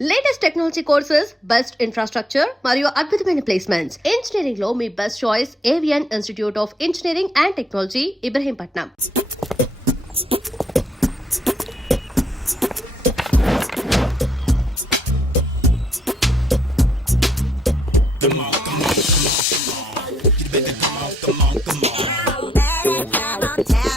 Latest technology courses, best infrastructure మరియు అద్భుతమైన placements. Engineering లో మీ best choice Avian institute of engineering and technology, Ibrahimpatnam.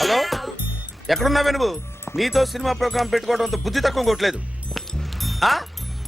Hello, ఎక్కడున్నావే నువ్వు? నీతో సినిమా ప్రోగ్రామ్ పెట్టుకోవడంతో బుద్ధి తక్కువ కొట్టలేదు.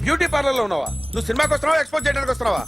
బ్యూటీ పార్లర్ లో ఉన్నావా? నువ్వు సినిమాకి వస్తున్నావా, ఎక్స్పోజ్ చేయడానికి వస్తున్నావా?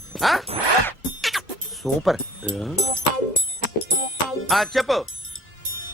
సూపర్. చెప్పు,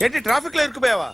ఏంటి ట్రాఫిక్ లో ఇరుక్కుపోయావా?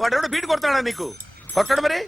వాడెవడో బీట్ కొడతాడా నీకు? కొట్టడు మరి.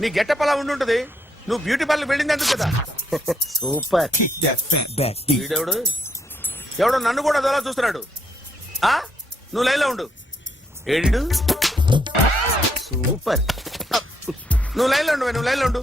నీ గెట్టప్ అలా ఉండుంటది. నువ్వు బ్యూటీ పార్లర్ వెళ్ళింది ఎందుకు కదా? సూపర్. వీడెవడు? ఎవడో నన్ను కూడా అదోలా చూస్తున్నాడు. నువ్వు లైన్ లో ఉండు. ఏడు సూపర్. నువ్వు లైన్ లో ఉండు. నువ్వు లైన్ లో ఉండు.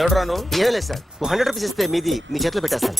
ఎవడరా నువ్వు? ఏం లేదు సార్, 100 రూపీస్ ఇస్తే మీది మీ చేతిలో పెట్టేస్తాను.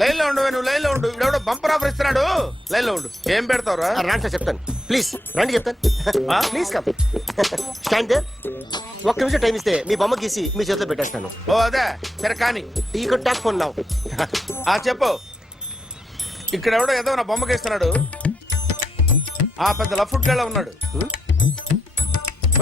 లైన్ లో ఉండు. నువ్వు లైన్ లో ఉండు. ఇవిడెవడో బంపర్ ఆఫర్ ఇస్తున్నాడు. లైన్ లో ఉండు. ఏం పెడతావురా? రండి సార్, చెప్తాను. ప్లీజ్ రండి, చెప్తాను. Please come. Stand there. ఒక్క నిమిషం టైం ఇస్తే మీ బొమ్మ గీసి మీ చేతిలో పెట్టేస్తాను. ఓ అదే సరే కానీ. ఈ కుడ్ టాక్ ఫోన్ నౌ. చెప్పు. ఇక్కడ ఎవడో ఏదో నా బొమ్మకి ఇస్తున్నాడు. పెద్ద లఫుట్ గళ్ళ ఉన్నాడు.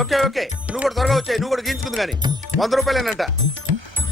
ఓకే ఓకే, నువ్వు కూడా త్వరగా వచ్చాయి. నువ్వు కూడా గీంచుకుంది కానీ 100 రూపాయలేనంట.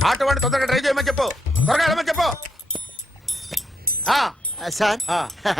ఆటో వాడిని తొందరగా ట్రై చేయమని చెప్పు. త్వరగా వెళ్ళమని చెప్పు. సార్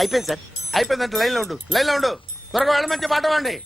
అయిపోయింది సార్. అయిపోయిందంటే లైన్ లో ఉండు. లైన్ లో ఉండు. త్వరగా వెళ్ళమని చెప్పు ఆటో వాడిని.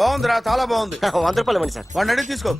బాగుందిరా, చాలా బాగుంది. 100 రూపాయలు ఇవ్వండి సార్. వాడిని అడిగి తీసుకో.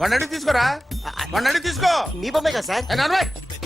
వాడిని అడిగి తీసుకోరా. వాడిని అడిగి తీసుకో. మీ బొమ్మే కదా సార్.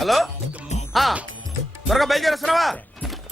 హలో, త్వరగా బయలుదేరేస్తున్నావా?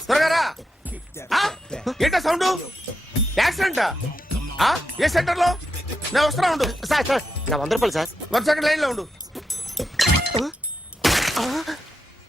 త్వరగా రా. ఏంటా సౌండ్? యాక్సిడెంట్? ఏ సెంటర్ లో? నేను వస్తున్నా ఉండు. సార్ సార్, నా 100 రూపాయలు సార్. 1 సెకండ్ లైన్ లో ఉండు.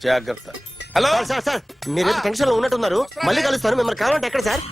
జాగ్రత్త. హలో సార్ సార్, మీరు టెన్షన్ లో ఉన్నట్టున్నారు. మళ్ళీ కలుస్తాను. మిమ్మల్ని కావాలంటే ఎక్కడ సార్?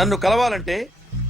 నన్ను కలవాలంటే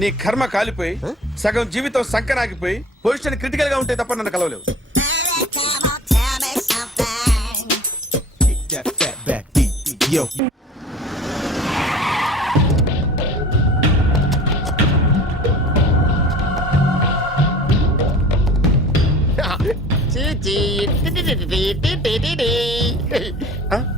నీ కర్మ కాలిపోయి సగం జీవితం సంకనాగిపోయి పొజిషన్ క్రిటికల్ గా ఉంటే తప్ప నన్ను కలవలేవు.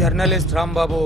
జర్నలిస్ట్ రాంబాబు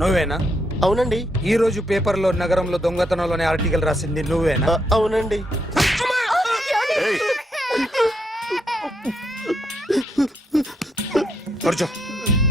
నువ్వేనా? అవునండి. ఈ రోజు పేపర్లో నగరంలో దొంగతనంలోనే ఆర్టికల్ రాసింది నువ్వేనా? అవునండి.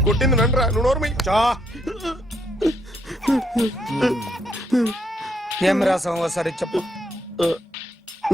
కొట్టింది నండ్రా, నువ్వు నోర్మై. ఏం రాసావు ఒకసారి చెప్పు.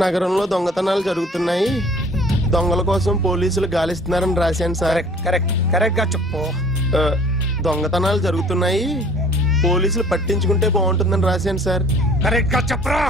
నగరంలో దొంగతనాలు జరుగుతున్నాయి, దొంగల కోసం పోలీసులు గాలిస్తున్నారని రాశాను సార్. కరెక్ట్ గా చెప్పు. దొంగతనాలు జరుగుతున్నాయి, పోలీసులు పట్టించుకుంటే బాగుంటుందని రాశాను సార్. కరెక్ట్ గా చెప్పరా.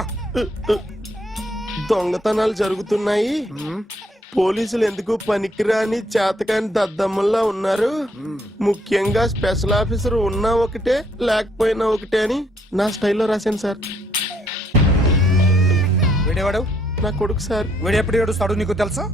దొంగతనాలు జరుగుతున్నాయి, పోలీసులు ఎందుకు పనికిరాని చేతకాని దద్దమ్మల్లా ఉన్నారు, ముఖ్యంగా స్పెషల్ ఆఫీసర్ ఉన్నా ఒకటే లేకపోయినా ఒకటే అని నా స్టైల్లో రాశాను సార్. వీడేవాడు? నా కొడుకు సార్. వీడు ఎప్పుడు ఏడుస్తాడు నీకు తెలుసా?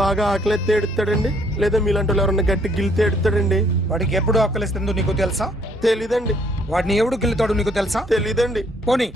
బాగా ఆకలిస్తే ఎడుతాడండి, లేదా మీలాంటి వాళ్ళు ఎవరన్నా గట్టి గిల్లితే ఎడుతాడండి. వాడికి ఎప్పుడు ఆకలిస్తుందో నీకు తెలుసా? తెలీదండి. వాడిని ఎవడు గిల్లుతాడు నీకు తెలుసా? తెలీదండి. పోనీ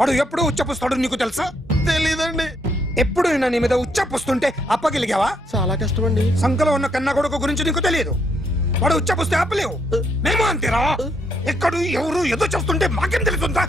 వాడు ఎప్పుడు ఉచ్చపుస్తాడు నీకు తెలుసా? తెలీదండి. ఎప్పుడు నీ మీద ఉచ్చపుస్తుంటే అప్పగిలిగావా? చాలా కష్టం అండి. సంకలో ఉన్న కన్నా కొడుకు గురించి నీకు తెలియదు. వాడు ఉచ్చపుస్తే ఆపలేవు. మేము అంతేరా. ఎక్కడు ఎవరు ఏదో చేస్తుంటే మాకేం తెలుస్తుందా?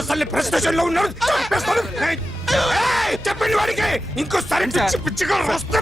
అసలు ప్రెస్టేషన్ లో ఉన్నాడు. చెప్పండి వాడికి ఇంకోసారి పిచ్చి పిచ్చిగా వస్తే.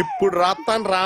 ఇప్పుడు రాత్తాను రా.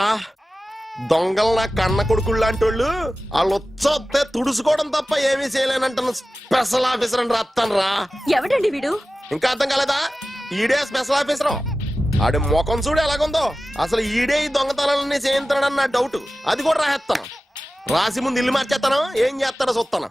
దొంగలు నా కన్న కొడుకులు లాంటి వాళ్ళు వాళ్ళు వచ్చొస్తే తుడుచుకోవడం తప్ప ఏమీ చేయలేనంటున్న స్పెషల్ ఆఫీసర్ అని రాత్తాను రా. ఎవడండి వీడు? ఇంకా అర్థం కాలేదా? ఈడే స్పెషల్ ఆఫీసర్. ఆడి ముఖం చూడు ఎలాగుందో. అసలు ఈడే ఈ దొంగతనాలన్నీ చేయించాడని నా డౌట్. అది కూడా రాసేస్తాను. రాసి ముందు ఇల్లు మార్చేస్తాను, ఏం చేస్తానో చూస్తాను.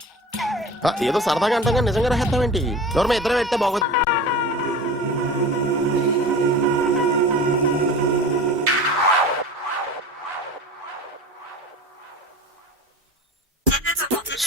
ఏదో సరదాగా అంటాం, నిజంగా రాసేస్తామేంటి? ఎవరు ఇద్దరం పెడితే బాగోదు.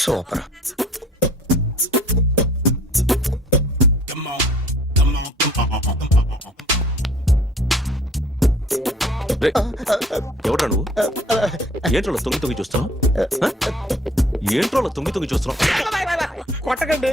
సూపర్. ఎవడ్రా నువ్వు? ఏంట్రోలో తొంగి తొంగి చూస్తున్నావు? ఏంట్రోలో తొంగి తొంగి చూస్తున్నావు? కొట్టకండి,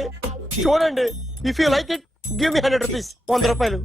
చూడండి. If you like it give me 100 rupees. 100 రూపాయలు.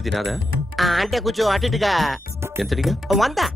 ఇది నాదా? అంటే కొంచెం అటు ఇటుగా ఎంతడిగా? 100.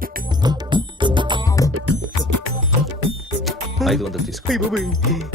500 తీసుకో.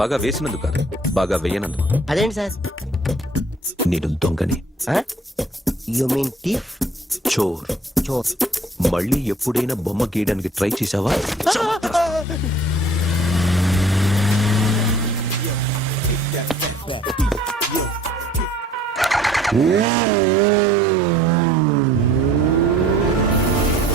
బాగా వేసినందుకు కాదు, బాగా వేయనందుకు. అదేంటి సార్? నేను దొంగని, యు మీన్ థీఫ్? చోర్. చోర్. మళ్ళీ ఎప్పుడైనా బొమ్మ గీయడానికి ట్రై చేసావా?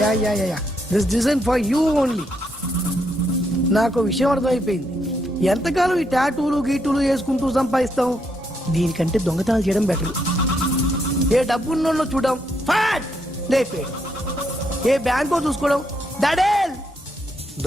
Yeah this design for you only. నాకు విషయం అర్థమైపోయింది. ఎంతకాలం ఈ టాటూలు గీటూలు వేసుకుంటూ సంపాదిస్తాం? దీనికంటే దొంగతనాలు చేయడం బెటర్. ఏ డబ్బున్నోళ్ళు చూడడం ఫాట్ లేపే, ఏ బ్యాంకో చూసుకోవడం దడేల్.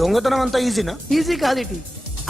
దొంగతనం అంతా ఈజీనా? ఈజీ కాదేటి,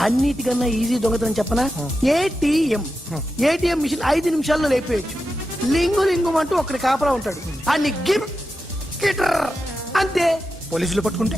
అన్నిటికన్నా ఈజీ దొంగతనం చెప్పనా? ఏటీఎం మిషన్ 5 నిమిషాల్లో లేపేయచ్చు. లింగు అంటూ ఒకటి కాపలా ఉంటాడు, అన్ని గిమ్ గిటర్ అంతే. పోలీసులు పట్టుకుంటే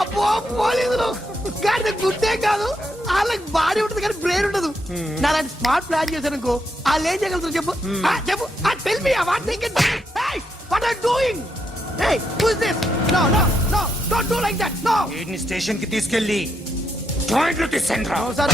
అబ్బో పోలీసులు గాడి గుర్తే కాదు, వాళ్ళకి బాడీ ఉంటుంది కానీ బ్రెయిన్ ఉండదు. నాలాంటి స్మార్ట్ ప్లాన్ చేశాను అనుకో, వాళ్ళు ఏం చేయగలుగుతారు చెప్పు? చెప్పు, tell me what they can. What are doing? Hey, who is this? No, don't do like that. No. వీడిని స్టేషన్ కి తీసుకెళ్ళి జాయింట్లు తీసేంద్రా. No, sir.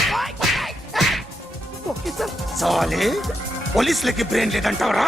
Okay, sir. సాలే, పోలీసులకి బ్రెయిన్ లేదంటావరా?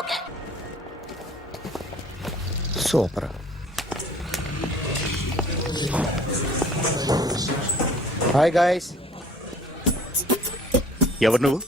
Okay. సూపర్. Hi guys. ఎవరు నువ్వు?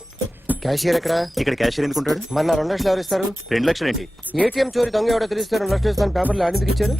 క్యాషియర్ ఎక్కడ? ఇక్కడ క్యాషియర్ ఎందుకుంటాడు? మన 2 లక్షలు ఎవరు ఇస్తారు? 2 లక్షలు ఏంటి? ఏటీఎం చోరీ దొంగ ఎవడో తెలిస్తే 2 లక్షలు ఇస్తాను పేపర్లు ఆడిందుకు ఇచ్చారు.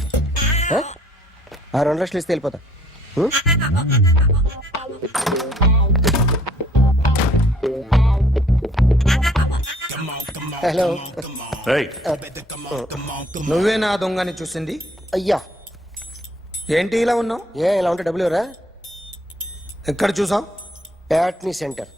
ఆ 2 లక్షలు ఇస్తే వెళ్ళిపోతా. హలో. నువ్వే నా దొంగని చూసింది? అయ్యా, ఏంటి ఇలా ఉన్నావు? ఇలా ఉంటే డబ్బులు ఎవరా? ఎక్కడ చూసావు? ప్యాట్నీ సెంటర్.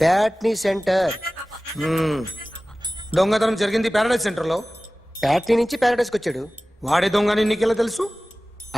ప్యాట్నీ సెంటర్. దొంగతనం జరిగింది ప్యారడైజ్ సెంటర్ లో. ప్యాట్నీ నుంచి ప్యారడైస్కి వచ్చాడు. వాడే దొంగని నీకెలా తెలుసు?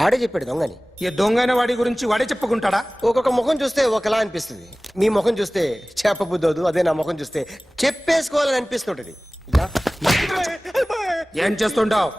ఆడే చెప్పాడు దొంగని. ఈ దొంగైన వాడి గురించి వాడే చెప్పుకుంటాడా? ఒక్కొక్క ముఖం చూస్తే ఒకలా అనిపిస్తుంది. మీ ముఖం చూస్తే చెప్పబుద్దోదు, అదే నా ముఖం చూస్తే చెప్పేసుకోవాలని అనిపిస్తుంటది. ఏం చేస్తుంటావు?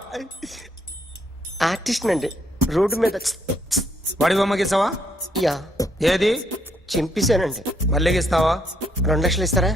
ఆర్టిస్ట్ అండి, రోడ్డు మీద. వాడి బొమ్మ గీసావా? యా. ఏది? చింపేశానండి. మళ్ళీ గీస్తావా? 2 లక్షలు ఇస్తారా?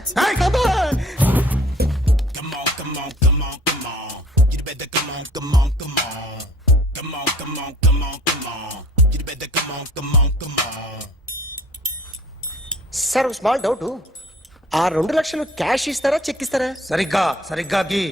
సార్ స్మాల్ డౌట్, ఆ 2 లక్షలు క్యాష్ ఇస్తారా చెక్ ఇస్తారా? సరిగ్గా గీ.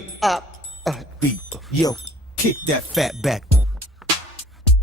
Yo, kick that fat back.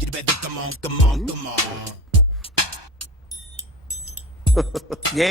You better come on. A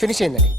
finish అయిందండి.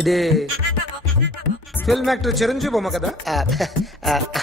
ఇది ఫిల్మ్ యాక్టర్ చిరంజీవి బొమ్మ కదా?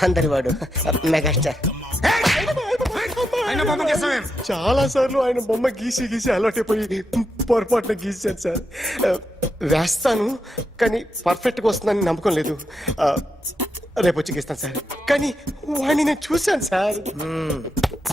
అందరి వాడు మెగాస్టార్. ఆయన బొమ్మ గీసావేం? చాలా సార్లు ఆయన బొమ్మ గీసి అలవాటైపోయి పొరపాటున గీసాను సార్. వేస్తాను కానీ పర్ఫెక్ట్గా వస్తుందని నమ్మకం లేదు. రేపు వచ్చి గీస్తాను సార్. కానీ వాడిని నేను చూశాను సార్.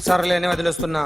సర్లేని వదిలేస్తున్నా.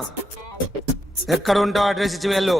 ఎక్కడ ఉంటావు అడ్రస్ ఇచ్చి వెళ్ళు.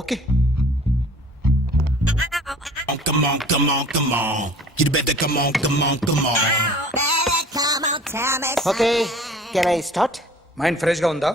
Okay. Come on. You better come on. Okay, can I start? Mind fresh గా ఉందా?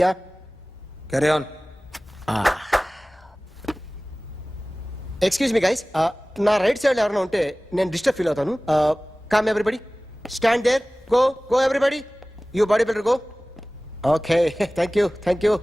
Yeah. Carry on. Excuse me guys, నా రైట్ సైడ్ ఎవరైనా ఉంటే నేను డిస్టర్బ్ ఫీల్ అవుతాను. Come everybody, stand there, go everybody, you body builder go. Okay, thank you.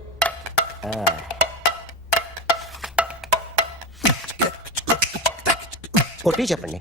కొట్టి చెప్పండి,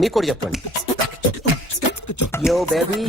మీకు కూడా చెప్పండి. Yo baby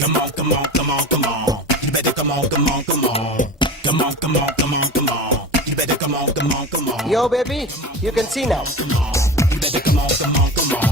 Come on, come on, come on, come on. You better come on, come on, come on. Come on, come on, come on, come on. You better come on, come on, come on. Yo baby you can see now. Come on. You better come on, come on, come on.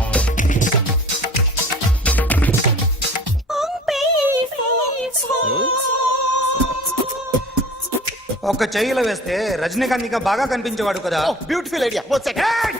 ఒక చెయ్యిలో వేస్తే రజనీకాంత్ ఇంకా బాగా కనిపించేవాడు కదా. Beautiful idea. One second.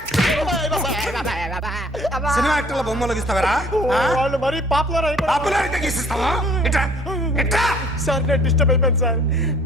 Cinema యాక్టర్ల బొమ్మలు గీస్తావరా? వాళ్ళు మరీ పాపులర్ అయిపోయారు. పాపులారిటీ గీసిస్తావా? ఇట్రా ఇట్రా. సార్ నేను డిస్టర్బ్ అయిపోయాను సార్.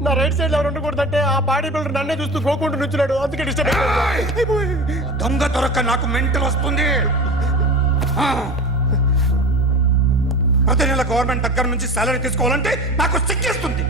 నా రైట్ సైడ్ ఎవరు ఉండకూడదంటే ఆ బాడీ బిల్డర్ నన్నే చూస్తూ గోకుంటూ నుంచున్నాడు, అందుకే డిస్టర్బ్ అయిపోయాను. దొంగ దొరక్క నాకు మెంటల్ వస్తుంది. ఆ. ప్రతి నెల గవర్నమెంట్ దగ్గర నుంచి సాలరీ తీసుకోవాలంటే నాకు సిగ్గేస్తుంది.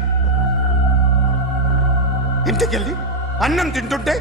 ఇంటికెళ్ళి అన్నం తింటుంటే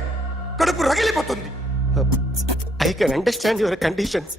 కడుపు రగిలిపోతుంది. I can understand your conditions,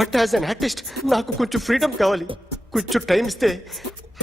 but as an artist నాకు కొంచెం ఫ్రీడమ్ కావాలి. కొంచెం టైం ఇస్తే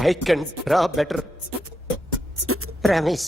I can draw better. Promise.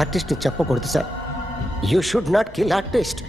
Artist చెప్పకూడదు sir. You should not kill artist.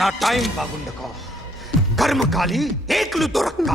నా టైం బాగుండక కర్మకాలి ఏకులు దొరక్క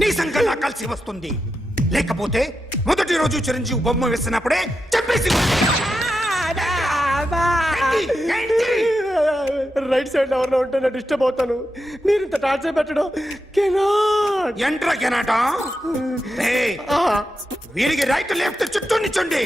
నీ సంఖ్య నాకు కలిసి వస్తుంది. లేకపోతే మొదటి రోజు చిరంజీవి బొమ్మ వేసినప్పుడే చెప్పేసి రైట్ సైడ్ ఎవరిలో ఉంటే నేను డిస్టర్బ్ అవుతాను. మీరు ఇంత టార్చర్ పెట్టడం కెనాట్. ఎంట్రా కెనాట. వీరికి రైట్ లెఫ్ట్ చుట్టూ నిచ్చండి.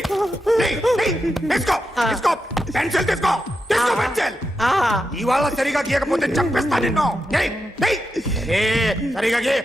తీసుకో తీసుకో పెన్సిల్ తీసుకో తీసుకో పెన్సిల్. ఇవాళ సరిగా గీయకపోతే చంపేస్తా నిన్ను. సరిగా గీ.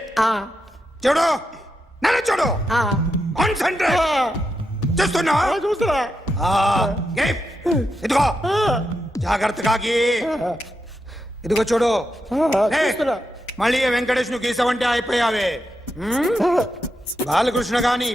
చూడు నన్ను చూడు. కాన్సంట్రేట్ చూస్తున్నా. చూస్తున్నా. ఇదిగో జాగ్రత్తగా గీ. ఇదిగో చూడు. చూస్తున్నా. మళ్ళీ వెంకటేష్ ను గీసావంటే అయిపోయావే. బాలకృష్ణ గాని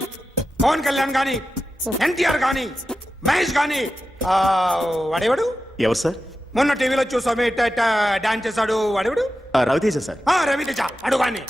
పవన్ కళ్యాణ్ గాని ఎన్టీఆర్ గాని మహేష్ గాని వాడేవాడు ఎవరు సార్? మొన్న టీవీలో చూసామే డాన్స్ చేశాడు వాడేవాడు? రవితేజ సార్. రవితేజ అడుగాని.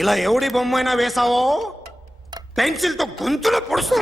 ఇలా ఎవడి బొమ్మ అయినా వేసావో పెన్సిల్ తో గొంతులో పొడుస్తా.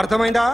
అర్థమైందా?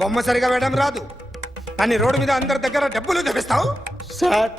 బొమ్మ సరిగా వేయడం రాదు కానీ రోడ్డు మీద అందరి దగ్గర డబ్బులు తెప్పిస్తావు. Sir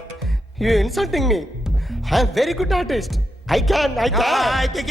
you insulting me. I'm very good artist. I can అయితే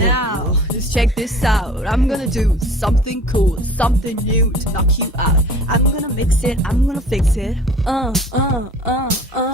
Now, just check this out. I'm gonna do something cool, something new to knock you out. I'm gonna mix it, I'm gonna fix it.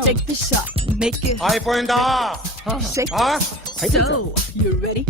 Take the shot, make it hot. అయిపోయిందా? Shake it. So, you ready?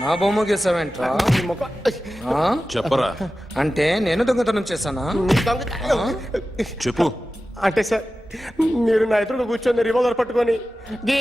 నా బొమ్మ గీసావేంట్రా? చెప్పరా. అంటే నేను దొంగతనం చేశానా? చెప్పు. అంటే సార్ మీరు నా ఎదురుగా కూర్చొని రివాల్వర్ పట్టుకొని గీ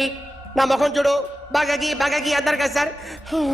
నా ముఖం చూడు బాగా గీ అన్నారు కదా సార్.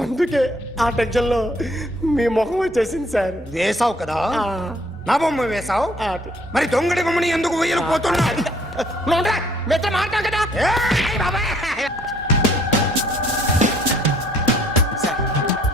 అందుకే ఆ టెన్షన్ లో మీ ముఖం వచ్చేసింది సార్. వేసావు కదా, నా బొమ్మ వేసావు. మరి దొంగడి బొమ్మని ఎందుకు వేయలు పోతున్నా? సార్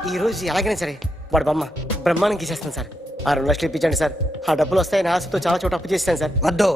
ఈ రోజు ఎలాగైనా సరే వాడు బొమ్మ బ్రహ్మాండం గీసేస్తాను సార్. 6 లక్షలు ఇప్పించండి సార్. ఆ డబ్బులు వస్తాయని ఆశతో చాలా చోట అప్పు చేస్తాను సార్. వద్దు,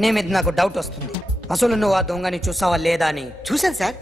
నీ మీద నాకు డౌట్ వస్తుంది. అసలు నువ్వు ఆ దొంగని చూసావా లేదా అని. చూశాను సార్.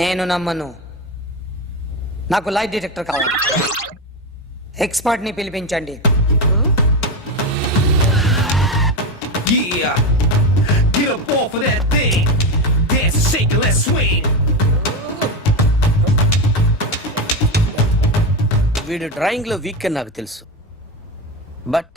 నేను నమ్మను. నాకు లైట్ డిటెక్టర్ కావాలి. ఎక్స్పర్ట్ ని పిలిపించండి. Yeah. Get up off of that thing. Dance and shake and let's swing. వీడు డ్రాయింగ్ లో వీక్ అని నాకు తెలుసు. బట్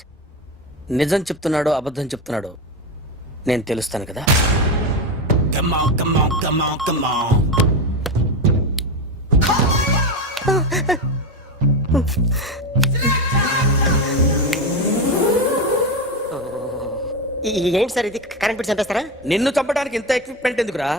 నిజం చెప్తున్నాడో అబద్ధం చెప్తున్నాడో నేను తెలుస్తాను కదా. Come on, come on, come on, come on. ఏంటి సార్ ఇది? కరెంట్ బిల్ చంపేస్తారా? నిన్ను చంపడానికి ఇంత ఎక్విప్మెంట్ ఎందుకురా?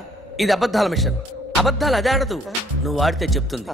ఇది అబద్ధాల మిషన్. అబద్ధాలు అదే ఆడదు, నువ్వు ఆడితే చెప్తుంది.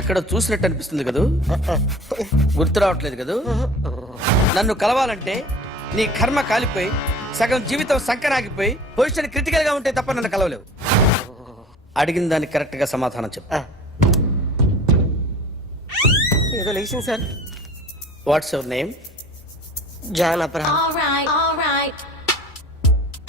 ఎక్కడ చూసినట్టు అనిపిస్తుంది కదూ? గుర్తు రావట్లేదు కదూ? నన్ను కలవాలంటే నీ కర్మ కాలిపోయి సగం జీవితం సంకరాగిపోయి పొజిషన్ క్రిటికల్ గా ఉంటే తప్ప నన్ను కలవలేవు. అడిగిన దానికి కరెక్ట్ గా సమాధానం చెప్పు. ఏదో లేచింది sir. What's your name? John Abraham.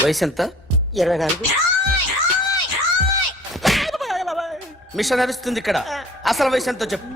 వయసు ఎంత? 24. మిషన్ నడుస్తుంది ఇక్కడ. అసలు వయసు ఎంతో చెప్పు.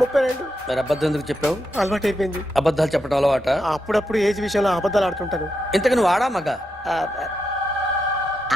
32. మరి అబద్ధం ఎందుకు చెప్పావు? అలవాటు అయిపోయింది. అబద్ధాలు చెప్పడం అలవాట? అప్పుడప్పుడు ఏజ్ విషయంలో అబద్ధాలు ఆడుతుంటాను. ఇంతకు నువ్వు ఆడా మగ?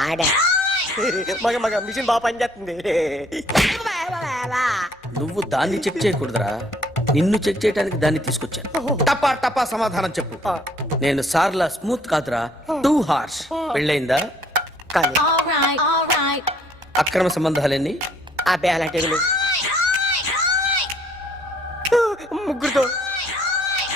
ఆడా మగ మగ మిషన్ బాగా పనిచేస్తుంది. నువ్వు దాన్ని చెక్ చేయకూడదురా, నిన్ను చెక్ చేయడానికి దాన్ని తీసుకొచ్చాను. టపా టపా సమాధానం చెప్పు. నేను సార్లా స్మూత్ కాదురా, టూ హార్ష్. పెళ్ళయిందా? కానీ అక్రమ సంబంధాలన్నీ? అబ్బాయి అలాంటి ముగ్గురుతో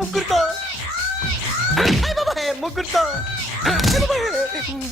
ముగ్గురుతో ముగ్గురుతో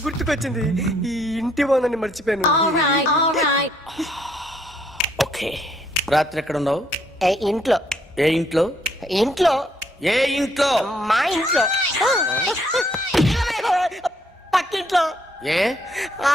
గుర్తుకొచ్చింది. ఈ ఇంటి బాగుందని మర్చిపోయాను. ఓకే. రాత్రి ఎక్కడ ఉన్నావు? ఇంట్లో. ఏ ఇంట్లో? ఇంట్లో. ఏ ఇంట్లో? మా ఇంట్లో. పక్కింట్లో. ఏ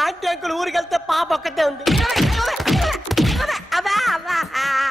ఆంటీ అంకుల్ ఊరికి వెళ్తే పాప ఒక్కతే ఉంది.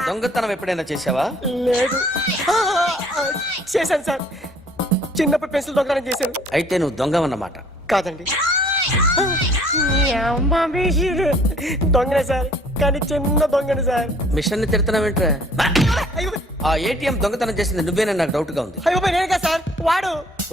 దొంగతనం ఎప్పుడైనా చేసావా? లేదు. చేశాను సార్, చిన్నప్పుడు పెన్సిల్ దొంగతనం చేశాను. అయితే నువ్వు దొంగవన్నమాట. కాదండి, దొంగనే సార్, కానీ చిన్న దొంగని సార్. మిషన్ ని తిడుతున్నావేంట్రా? ఆ ఏటీఎం దొంగతనం చేసింది నువ్వేనని నాకు డౌట్ గా ఉంది. అయ్యో నేనే సార్.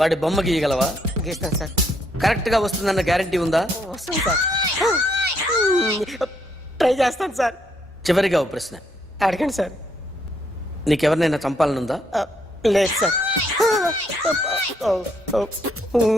వాడి బొమ్మ గీయగలవా? గీస్తాను సార్. కరెక్ట్ గా వస్తుందన్న గ్యారంటీ ఉందా? వస్తుంది సార్, ట్రై చేస్తాను సార్. చివరిగా ఓ ప్రశ్న అడగండి సార్. నీకెవరినైనా చంపాలనుందా? లేదు సార్.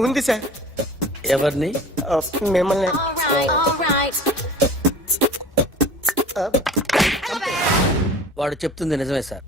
ఉంది సార్. ఎవరిని? మిమ్మల్ని. వాడు చెప్తుంది నిజమే సార్.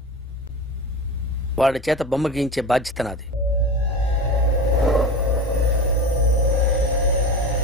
వాడి చేత బొమ్మ గీయించే బాధ్యత నాది.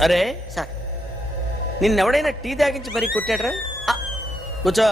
అరే సార్, నిన్నెవడైనా టీ తాగించి మరీ కొట్టాడ్రా? కూర్చో.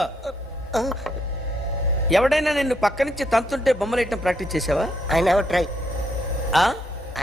ఎవడైనా నిన్ను పక్క నుంచి తంతుంటే బొమ్మలేయటం ప్రాక్టీస్ చేసావా? I never try.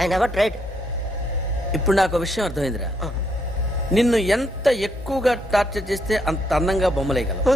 I never tried. ఇప్పుడు నాకు ఒక విషయం అర్థమైందిరా. నిన్ను ఎంత ఎక్కువగా టార్చర్ చేస్తే అంత అందంగా బొమ్మలేయగలవు.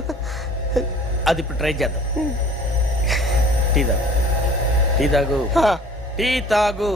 అది ఇప్పుడు ట్రై చేద్దాం. టీ తాగు, టీ తాగు, టీ తాగు.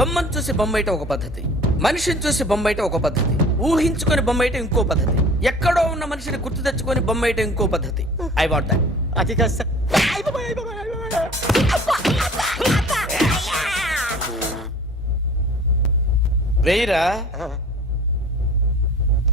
బొమ్మను చూసి బొమ్మేయటం ఒక పద్ధతి, మనిషిని చూసి బొమ్మేయటం ఒక పద్ధతి, ఊహించుకొని బొమ్మేయటం ఇంకో పద్ధతి, ఎక్కడో ఉన్న మనిషిని గుర్తు తెచ్చుకొని బొమ్మేయటం ఇంకో పద్ధతి. I want that. అది కాదు సార్. వెయ్యిరా.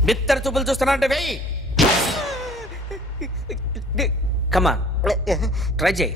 బిత్తర చూపులు చూస్తున్నా అంటే వెయ్యి. కమాన్, ట్రై చేయి,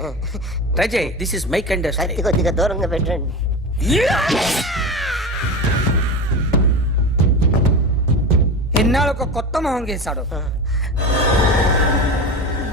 ట్రై చేయి. This is my kind. కొద్దిగా దూరంగా పెట్టండి. ఎన్నాళ్ళు ఒక కొత్త మొహం గీశాడు.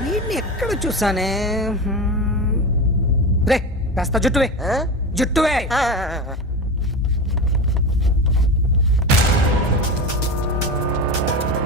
వీడిని ఎక్కడ చూసానే? రే కాస్త జుట్టువే, జుట్టువే.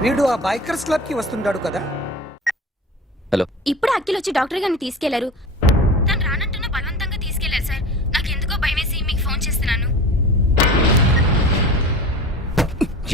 వీడు ఆ బైకర్స్ క్లబ్ కి వస్తుంటాడు కదా. ఇప్పుడు అఖిల్ వచ్చి డాక్టర్ గారిని తీసుకెళ్లారు. తను రానంటున్న బలవంతంగా తీసుకెళ్లారు సార్. నాకు ఎందుకో భయం వేసి మీకు ఫోన్ చేస్తున్నాను.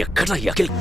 ఎక్కడ అఖిల్?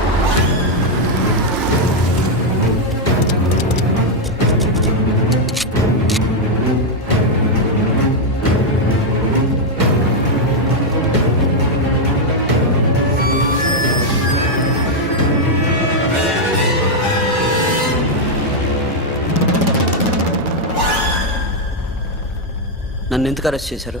నన్ను ఎందుకు అరెస్ట్ చేశారు?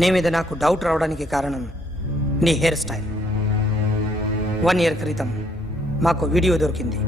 నీ మీద నాకు డౌట్ రావడానికి కారణం నీ హెయిర్ స్టైల్. 1 year క్రితం మాకు వీడియో దొరికింది.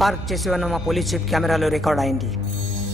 పార్క్ చేసి ఉన్న మా పోలీస్ జీప్ కెమెరాలో రికార్డ్ అయింది.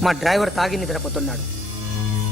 మా డ్రైవర్ తాగి నిద్రపోతున్నాడు.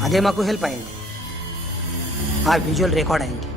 అదే మాకు హెల్ప్ అయింది. ఆ విజువల్ రికార్డ్ అయింది.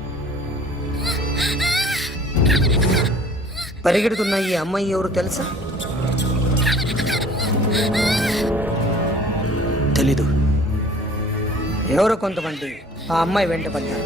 పరిగెడుతున్న ఈ అమ్మాయి ఎవరు తెలుసా? తెలీదు. ఎవరో కొంతమంది ఆ అమ్మాయి వెంట పడ్డారు.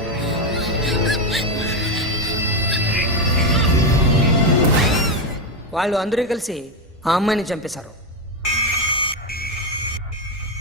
వాళ్ళు అందరూ కలిసి ఆ అమ్మాయిని చంపేశారు.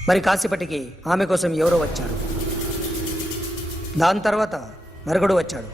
మరి కాసేపటికి ఆమె కోసం ఎవరో వచ్చారు. దాని తర్వాత మరొకడు వచ్చాడు.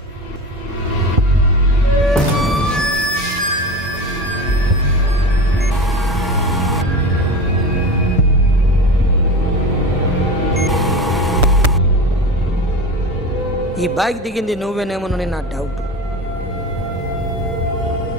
ఈ బ్యాగ్ దిగింది నువ్వేనేమోనని నా డౌట్.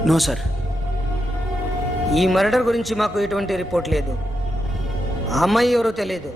No sir. ఈ మర్డర్ గురించి మాకు ఎటువంటి రిపోర్ట్ లేదు. ఆ అమ్మాయి ఎవరో తెలియదు.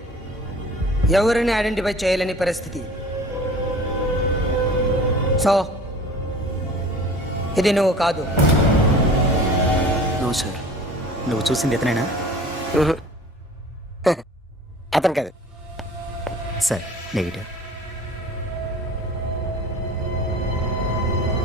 ఎవరిని ఐడెంటిఫై చేయలేని పరిస్థితి. సో ఇది నువ్వు కాదు. No sir. నువ్వు చూసింది ఎతనేనా? అతను కాదు. Sir negative.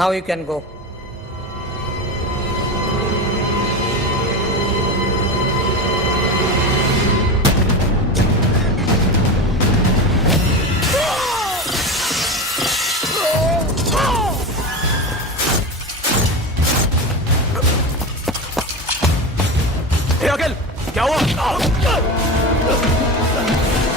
Now you can go.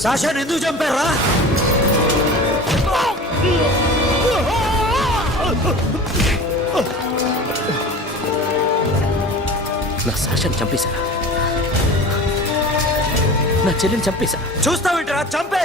సాషాని ఎందుకు చంపారా? నా సాషాన్ని చంపేశారా? నా చెల్లిని చంపేశా. చూస్తావేంట్రా? చంపే.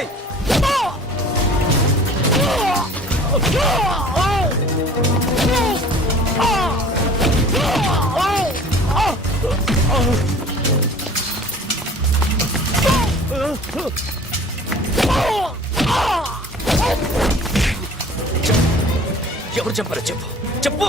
ఎవరు చంపారో చెప్పు, చెప్పు.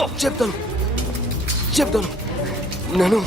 చెప్తాను. నన్ను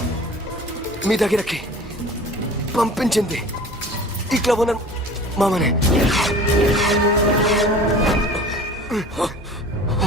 మీ దగ్గరకి పంపించింది ఇట్లా ఉన్న మామనే.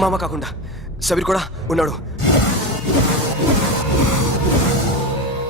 మామ కాకుండా సబీర్ కూడా ఉన్నాడు.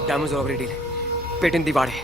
డ్యామేజ్ ఆపరేటివ్ పెట్టింది వాడే.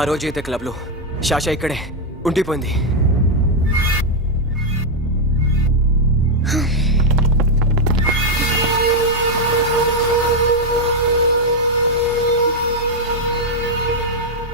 ఆ రోజు అయితే క్లబ్లో షాషా ఇక్కడే ఉండిపోయింది.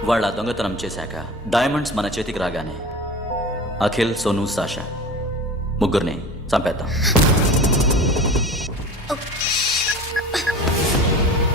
వాళ్ళ దొంగతనం చేశాక డైమండ్స్ మన చేతికి రాగానే అఖిల్, సోను, సాషా ముగ్గురిని చంపేద్దాం.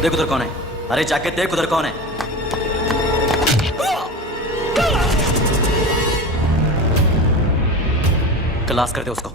देखो उधर कौन है? अरे जाके देख उधर कौन है? क्लास करते उसको.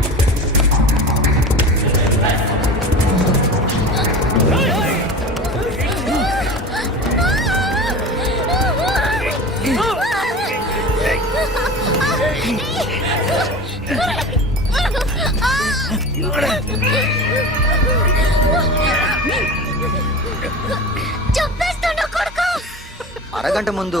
అరగంట ముందు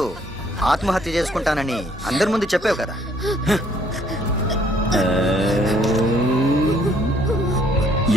ఆత్మహత్య చేసుకుంటానని అందరి ముందు చెప్పావు కదా.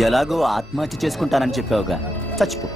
ఎలాగో ఆత్మహత్య చేసుకుంటానని చెప్పావుగా, చచ్చిపో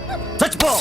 చచ్చిపో.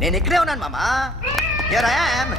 నేను ఇక్కడే ఉన్నాను మామా. Here I am.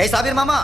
ఏ సాబీర్ మామా,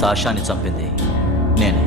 సాషాని చంపింది నేనే.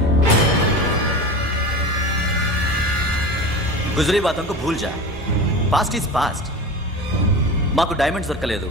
గుజరీ బాతంకు భూల్ జా, పాస్ట్ ఈజ్ పాస్ట్. మాకు డైమండ్స్ దొరకలేదు,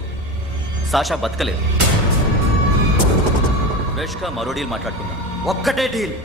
సాషా బతకలేదు. ఫ్రెష్గా మరో డీల్ మాట్లాడుకుందాం. ఒక్కటే డీల్,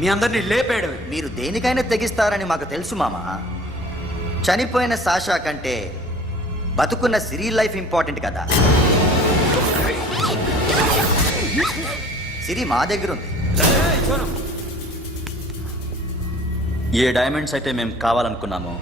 మీ అందరినీ లేపేయడం. మీరు దేనికైనా తెగిస్తారని మాకు తెలుసు మామా. చనిపోయిన సాషా కంటే బతుకున్న సిరి లైఫ్ ఇంపార్టెంట్ కదా. సిరి మా దగ్గర ఉంది. ఏ డైమండ్స్ అయితే మేము కావాలనుకున్నామో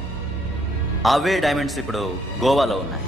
అవే డైమండ్స్ ఇప్పుడు గోవాలో ఉన్నాయి.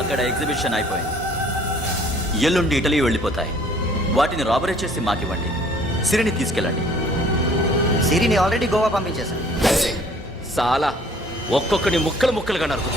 అక్కడ ఎగ్జిబిషన్ అయిపోయింది. ఎల్లుండి ఇటలీ వెళ్ళిపోతాయి. వాటిని రాబరీ చేసి మాకివ్వండి. సిరిని తీసుకెళ్ళండి. సిరిని ఆల్రెడీ గోవా పంపించేశాను. సాలా ఒక్కొక్కని ముక్కలు ముక్కలుగా నరుకు.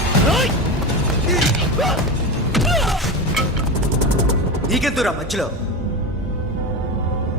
నీకెందురా మధ్యలో?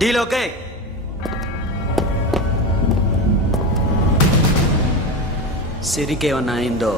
Deal okay. సిరికేమన్నా అయిందో?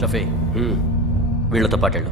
షఫీ, వీళ్ళతో పాటేళ్ళు.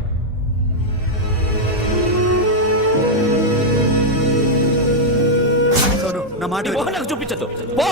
నా మాట నాకు చూపించద్దు. పో.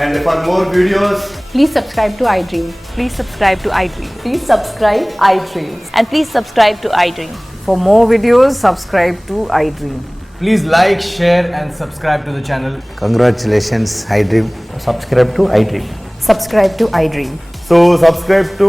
And for more videos, Please subscribe to iDream. Please subscribe to iDream. Please subscribe iDream. And please subscribe to iDream. For more videos, subscribe to iDream. please like, share and subscribe to the channel. Congratulations iDream. Subscribe to iDream. Subscribe to iDream. So subscribe to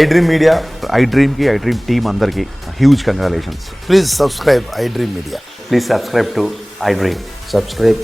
iDream Media. iDream కి iDream team అందరికి huge congratulations. Please subscribe iDream Media. Please subscribe to iDream. Subscribe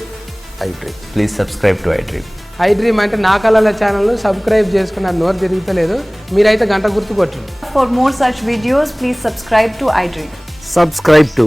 iDream. Please subscribe to iDream. iDream అంటే నా కళల channel subscribe చేసుకున్న నోరు తిరుగుతలేదు. మీరైతే గంట గుర్తు కొట్టండి. For more such videos, please subscribe to iDream. Subscribe to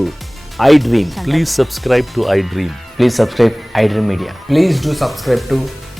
iDream. Please subscribe to iDream. Please subscribe iDream Media. Please do subscribe to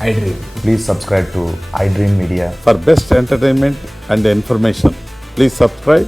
iDream. Please subscribe to iDream Media. For best entertainment and information, please subscribe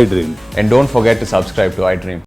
iDream. And don't forget to subscribe to iDream.